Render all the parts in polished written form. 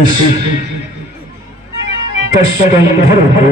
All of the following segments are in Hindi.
इस दशकंधर को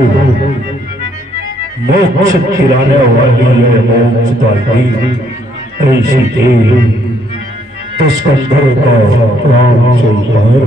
मोक्ष दिलाने वाली है मोक्षदायिनी ऐसी देव दशकंधर का प्राण से बाहर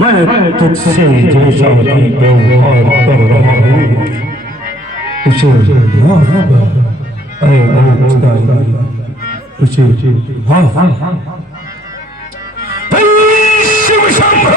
मैं तुझसे जैसा भी व्यवहार कर रहा हूँ उसे माफ कर ऐ मोक्षदायिनी उसे माफ शिव शंभो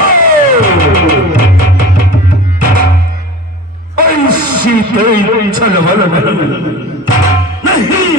ऐसी तेरी छलवल नहीं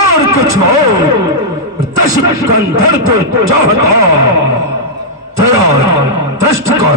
और कुछ हो दशकंधर तो चाहता तेरा दृष्ट का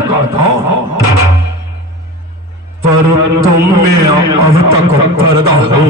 पर तुम में अब तक पर्दा हो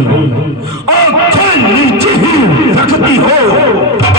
आंखें नीचे ही रखती हो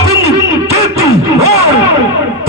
तुम देती हो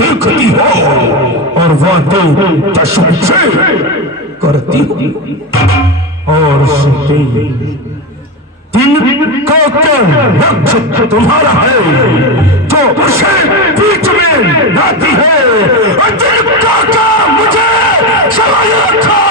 देखती हो और वादे दशों से करती हो और सुनती दिन का क्या लक्ष्य तुम्हारा है जो उसे बीच में लाती है और दिन का क्या मुझे सवाल रखा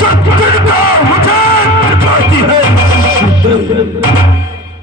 जो दिन का मुझे दिखाती है।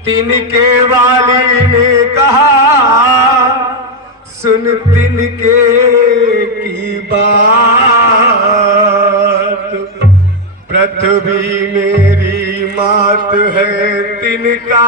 तिनके वाली ने कहा सुन तिनके की बात पृथ्वी मेरी मात है तिनका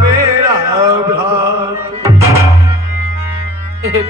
मेरा भ्रात।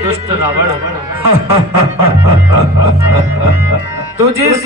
दुष्ट रावण तू जिस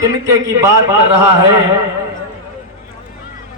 तिनके की बात कर रहा है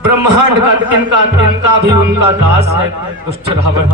ब्रह्मांड का तिनका भी उनका दास है। दुष्ट रावण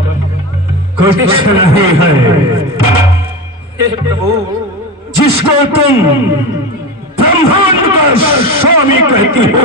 कुछ नहीं है हे प्रभु जिसको तुम ब्रह्मांड का स्वामी कहती हो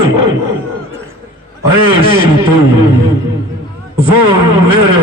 ऐसी तुम वो मेरे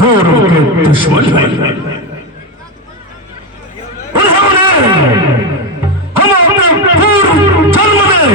पूर्व के दुश्मन है। उन्होंने हम अपने पूर्व जन्म में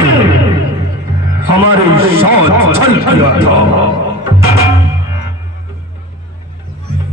हमारे साथ छल किया था।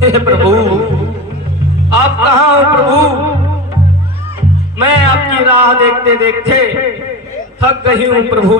हे प्रभु आप कहाँ हो प्रभु मैं आपकी राह देखते देखते थक गई हूँ प्रभु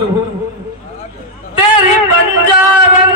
तेरी बंजारन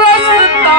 रास्ता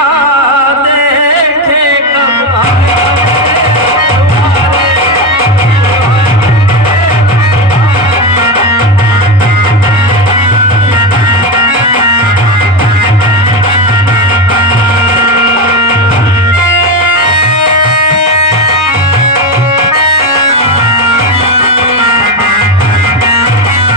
देखे कब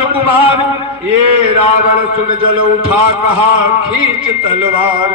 तो कुमार। ये रावण सुन जल उठा, कहा खींच तलवार।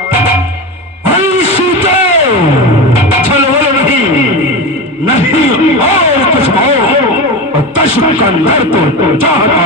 छलवल नहीं और कुछ हो, दश का नर तो चाहता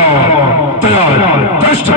तैयार दृष्ट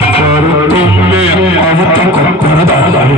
पर तुमने अब तक पर्दा है,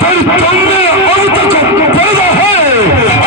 पर तुमने अब तक पर्दा है,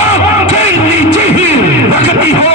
आपके नीचे ही रखती हो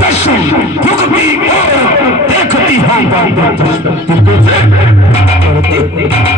दश भुगती और देखती हो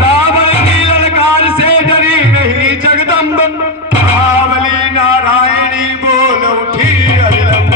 रावण की ललकार से डरी नहीं जगदम्ब, महाबली नारायणी बोल उठी अविलंब।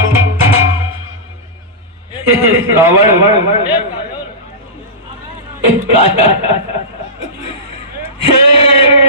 हे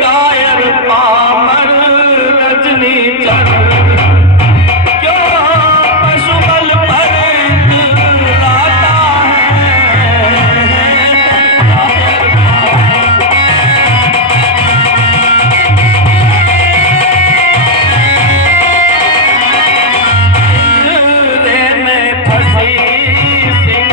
कायर पामर रजनी चंद्र, क्यों पशुबल पर लाता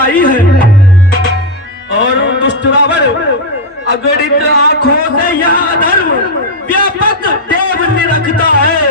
आई है। और दुष्ट रावण अगणित आंखों से यह धर्म व्यापक देव निरखता है।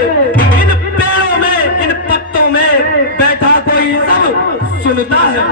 इन पेड़ों में, इन पत्तों में बैठा कोई सब सुनता है।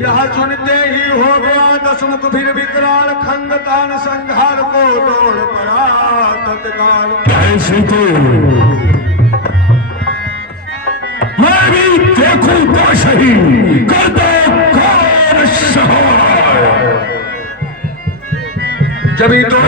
यह सुनते ही हो गया दशमुख फिर विकराल, खंग तान संहार को दौड़ पड़ा तत्काल। मैं भी देखूंगा सही, कर दो कौन सहाय। जभी तो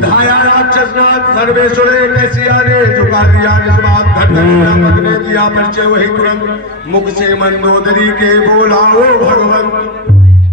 धाया राक्षसनाथ सर्वेश्वरे कैसिया ने झुका दिया निष्पात। धन्य ने दिया परिचय वही तुरंत मुख से मंदोदरी के बोला ओ भगवंत।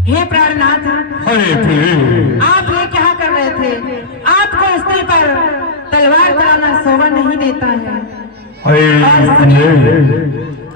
हे प्राणनाथ, आप ये क्या कर रहे थे? आपको स्त्री पर तलवार चलाना शोभा नहीं देता है।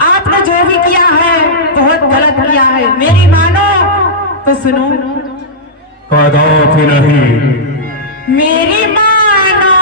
आपने जो भी किया है बहुत गलत किया है। मेरी मानो तो सुनो। कदापि नहीं। मेरी मानो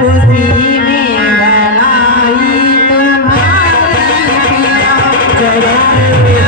खुशी में भलाई तुम्हारी पिया भलाई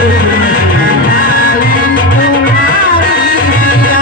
तुम्हारी पिया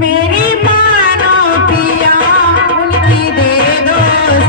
मेरी मानो पिया उनकी दे दो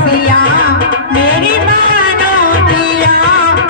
सिया मेरी मानो पिया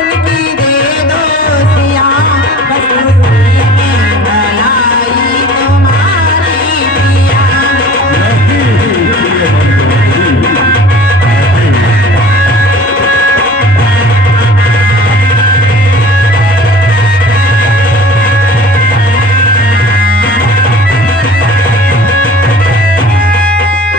उनकी दे दो सिया बस उसी में भलाई तुम्हारी पिया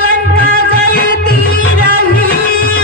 लंका जलती रही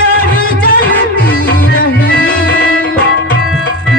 और जलती रही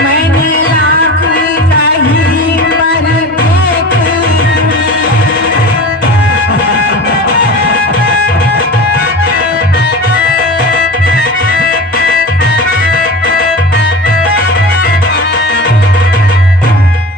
मैंने लाख कही पर एक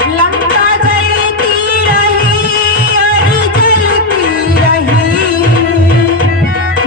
लंका जलती रही और जलती रही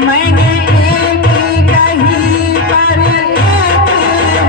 मैंने एक कही पर एक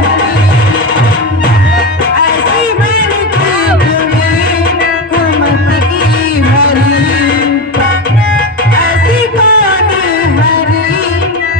हुई ऐसी बनती हुई कुमत की भरी ऐसी कौन हरी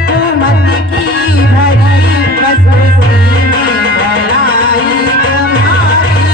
कुमत की भरी बस उसी में भलाई तुम्हारी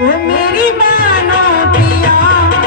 वो मेरी मानो पिया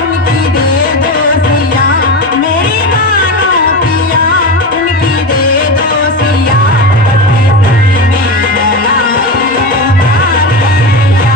उनकी दे दो सिया मेरी मानो पिया उनकी दे दो सिया बस इसी में भलाई तुम्हारी पिया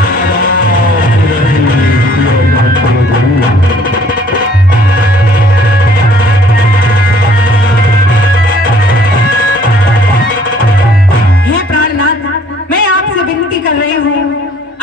हे प्राणनाथ मैं आपसे विनती कर रही हूँ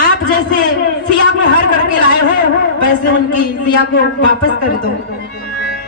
आप जैसे सिया को हर करके लाए हो वैसे उनकी सिया को वापस कर दो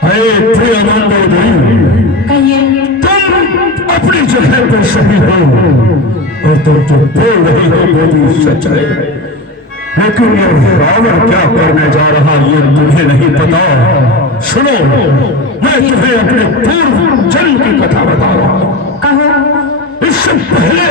हे प्रिय मंदोदरी कहिए तुम अपनी जगह पर सही हो और तुम जो बोल रही हो वो भी सच है लेकिन ये रावण क्या करने जा रहा ये तुम्हें नहीं पता सुनो मैं तुम्हें अपने पूर्व जन्म की कथा बता रहा हूँ कहो इससे पहले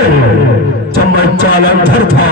जब मैं जालंधर था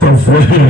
तो वही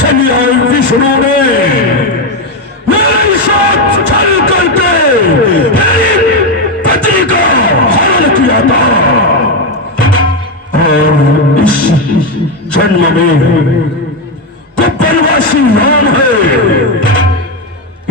चली आई विष्णु ने मेरे साथ चल करके मेरी पति का हरण किया था और इस जन्म में तो बनवासी नाम है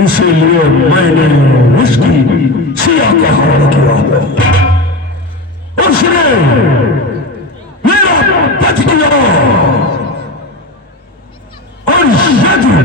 इसीलिए मैंने उसकी सिया का हरण किया है उसने मेरा पति किया और यदि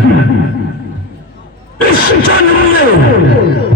इस जन्म में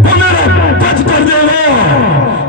वो मेरा वध कर देगा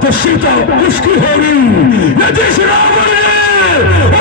तो सीता उसकी होगी यदि इस रावण ने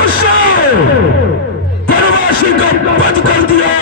उससे बनवासी का वध कर दिया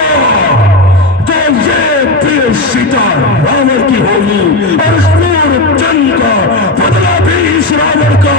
तो ये प्रिय सीता रावण की होगी और इस पूर्ण जन्म का बदला भी इस रावण का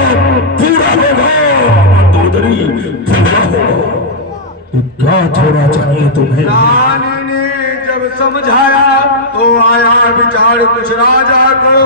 पूरा होगा मंदोदरी पूरा होगा तो क्या थोड़ा चाहिए तुम्हें रानी ने जब समझाया तो आया विचार कुछ राजा को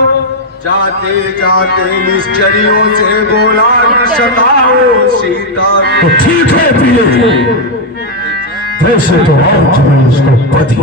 जाते जाते निश्चरियों से बोला न सताओ सीता तो ठीक है प्रिय वैसे तो आज मैं इसको पति कर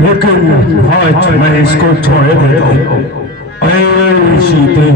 लेकिन आज मैं इसको छोड़े देता हूँ ऐ सीते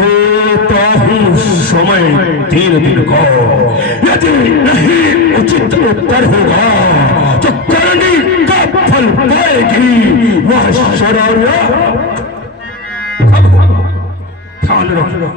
देता हूँ समय 3 दिन को यदि नहीं उचित उत्तर होगा तो करनी का फल पाएगी वह शरारिया ध्यान रखना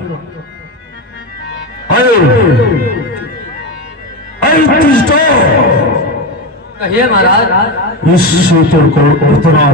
कहिए महाराज। इस क्षेत्र को इतना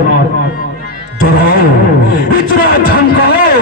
डराओ, इतना धमकाओ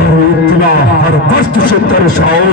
और इतना हर वक्त से तरसाओ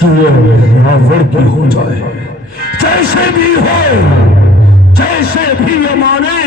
कि ये रावण की हो जाए। जैसे भी हो, जैसे भी ये माने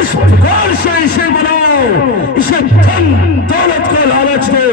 उस प्रकार से इसे बनाओ। इसे धन दौलत का लालच दो,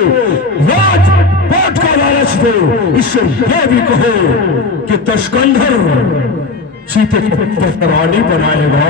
राज पाट का लालच दो। इससे यह भी कहो कि दशकंधर सीते को पटरानी बनाएगा।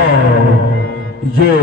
ये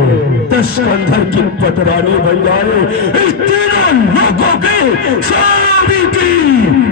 दशकंधर की पटरानी बन जाए, इस तीनों लोगों के स्वामी की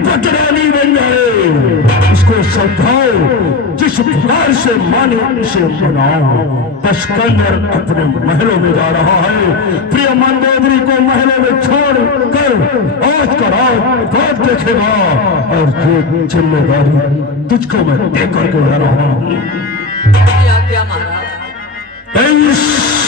पटरानी बन जाए। इसको समझाओ, जिस प्रकार से माने उसे मनाओ। दशकंधर अपने महलों में जा रहा है। प्रिय मंदोदरी को महलों में छोड़ कर आज का रात रात देखेगा और ये जिम्मेदारी तुझको मैं देकर के जा रहा हूँ। क्या महाराज?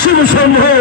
शिव शंभो।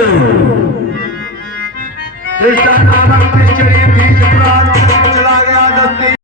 नामक निश्चय बीज प्राप्त